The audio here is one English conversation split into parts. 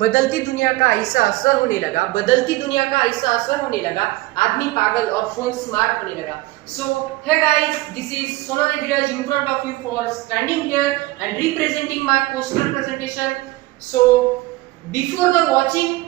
बदलती दुनिया का ऐसा असर होने लगा, बदलती दुनिया का ऐसा असर होने लगा, आदमी पागल और फोन स्मार्ट होने लगा. So hey guys, this is Sonal Viraj in front of you for standing here and representing my poster presentation. So before the watching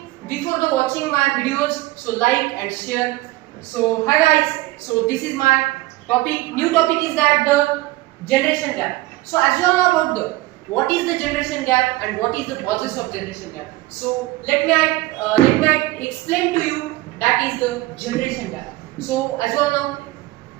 my videos, so like and share. So hi guys, so this is my topic. New topic is that the generation gap. So as you all know about the what is the generation gap and what is the causes of generation gap. So let me explain to you that is the generation gap. So as you all know,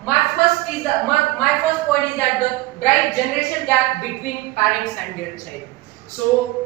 my first point is that the bright generation gap between parents and their child. So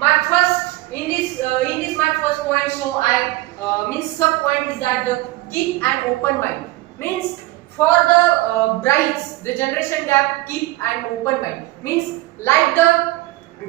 my first in this my first point, so I means sub point is that the keep an open mind. Means for the brides, the generation gap keep an open mind. Means like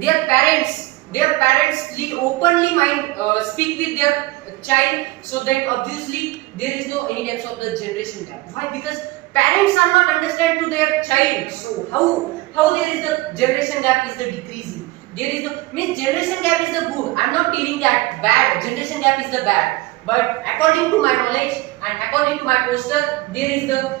their parents openly mind speak with their child, so then obviously there is no any types of the generation gap. Why? Because parents are not understand to their child. So how there is the generation gap is the decreasing. There is the means generation gap is the good. I am not telling that bad. Generation gap is the bad. But according to my knowledge and according to my poster, there is the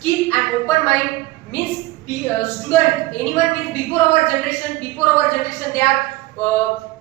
keep an open mind. Means student, anyone means before our generation they are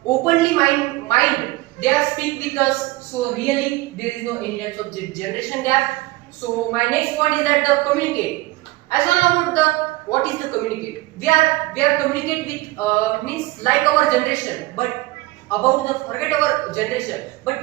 openly mind. They are speak with us. So really there is no any types of generation gap. So my next point is that the communicate. As well about the what is the communicate? We are communicate with means like our generation, but about the forget our generation, but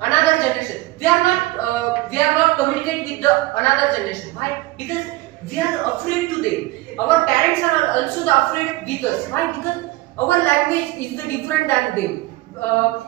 another generation. We are not communicate with the another generation. Why? Because we are afraid to them. Our parents are also the afraid with us. Why? Because our language is the different than them.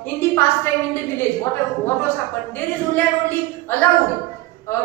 In the past time in the village, what was happened? There is only and only allowed.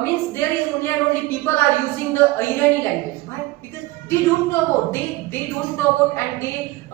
Means there is only and only people are using the Irani language. Why? Because they don't know about they don't know about and they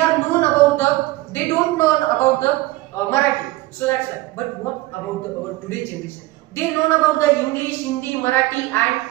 are known about the they don't know about the Marathi. So that's why. But what about our today's generation? They know about the English, Hindi, Marathi and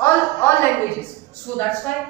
all languages. So that's why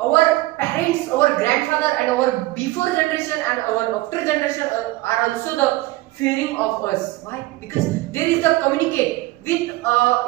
our parents, our grandfather and our before generation and our after generation are also the fearing of us. Why? Because there is the communicate with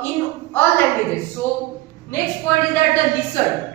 in all languages. So next point is that the listen.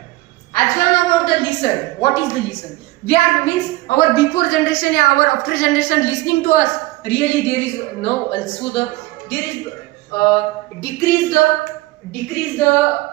As well about the listen. What is the listen? We are means our before generation and our after generation listening to us. Really there is no also the there is decrease the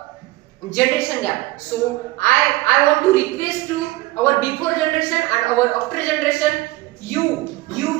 generation gap. So I want to request to our before generation and our after generation, you will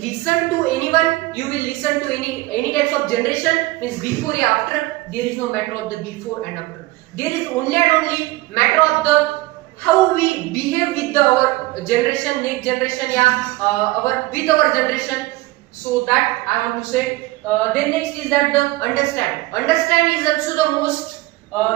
listen to anyone, you will listen to any types of generation. Means before or after, there is no matter of the before and after. There is only and only matter of the how we behave with our generation, next generation, with our generation. So that I want to say. Then next is that the understand. Understand is also the most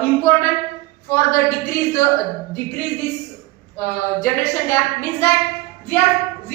important for the decrease this generation gap. Means that we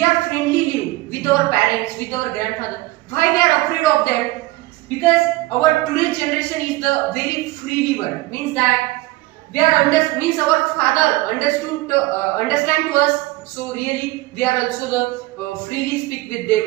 are friendly live with our parents, with our grandfather. Why we are afraid of them? Because our today's generation is the very freely one. Means that we are means our father understand to us. So really we are also the freely speak with them,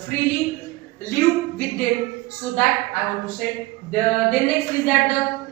freely live with them. So that I want to say. Then next is that the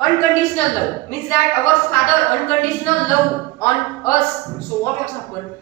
unconditional love. Means that our father unconditional love on us. So what has happened?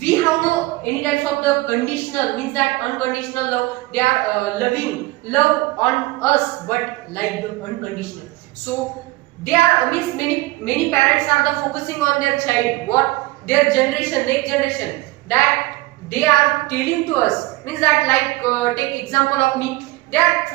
We have no any types of the conditional. Means that unconditional love. They are loving love on us, but like the unconditional. So they are means many parents are the focusing on their child. What their generation, next generation, that they are telling to us. Means that like take example of me. They are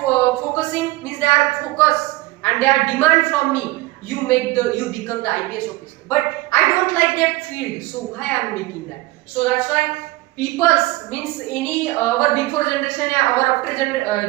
focusing. Means they are focused. And they are demand from me, you become the IPS officer. But I don't like that field, so why I am making that? So that's why people's means any our before generation and our after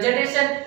generation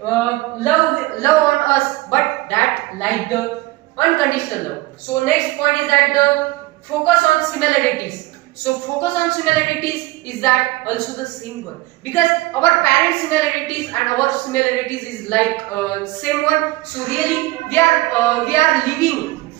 love on us, but that like the unconditional love. So next point is that the focus on similarities. So focus on similarities is that also the same one, because our parents similarities and our similarities is like same one. So really we are living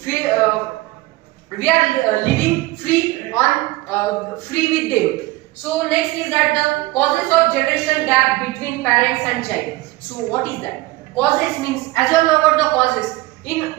we are living free with them. So next is that the causes of generation gap between parents and child. So what is that? Causes means, as you all know about the causes, in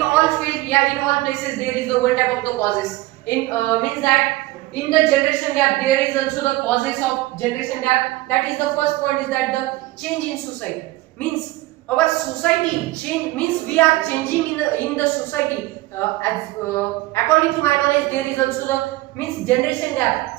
all field, yeah, in all places there is the one type of the causes. In means that in the generation gap there is also the causes of generation gap. That is the first point, is that the change in society. Means our society change, means we are changing in the society. According to my knowledge, there is also the means generation gap.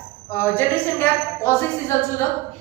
Generation gap causes is also the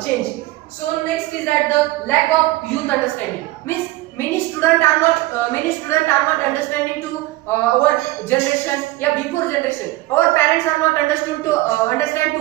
change. So next is that the lack of youth understanding. Means many students are not understanding to our generation, yeah, before generation. Our parents are not understand to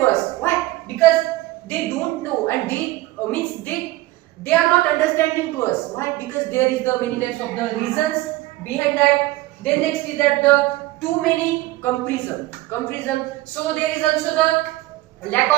us. Why? Because they don't know, and they means they are not understanding to us. Why? Because there is the many types of the reasons behind that. Then next is that the too many comparison. So there is also the lack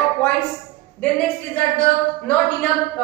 of points. Then next is that the not enough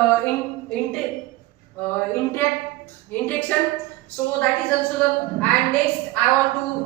interaction. So that is also the, and next I want to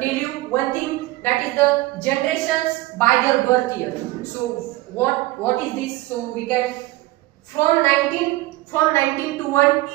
tell you one thing, that is the generations by their birth year. So what is this? So we can from 1901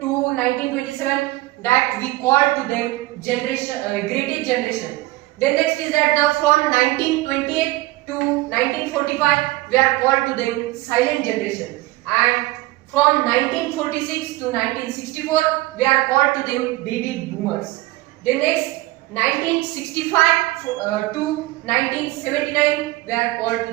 to 1927, that we call to them greatest generation. Then next is that the from 1928 to 1945, we are called to them silent generation, and from 1946 to 1964, we are called to them baby boomers. Then next 1965 to 1979, we are called to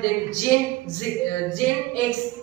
them Gen X,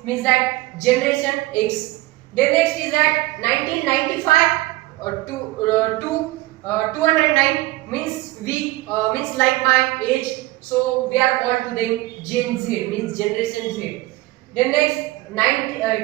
means that generation X. Then next is that 1995 to 209, means means like my age. So we are called to them Gen Z, means generation Z. Then next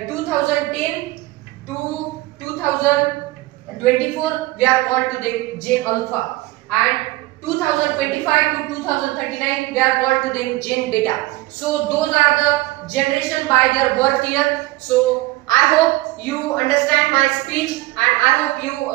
2010 to 2024, we are called to them Gen Alpha, and 2025 to 2039, we are called to them Gen Beta. So those are the generation by their birth year. So I hope you understand my speech, and I hope you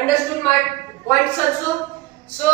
understood my points also. So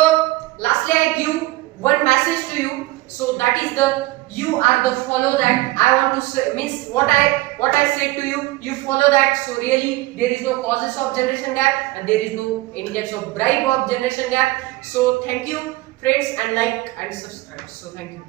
lastly, I give one message to you. So that is the, you are the follow that I want to say, means what I said to you, you follow that. So really there is no causes of generation gap, and there is no any types of bribe of generation gap. So thank you friends, and like and subscribe. So thank you.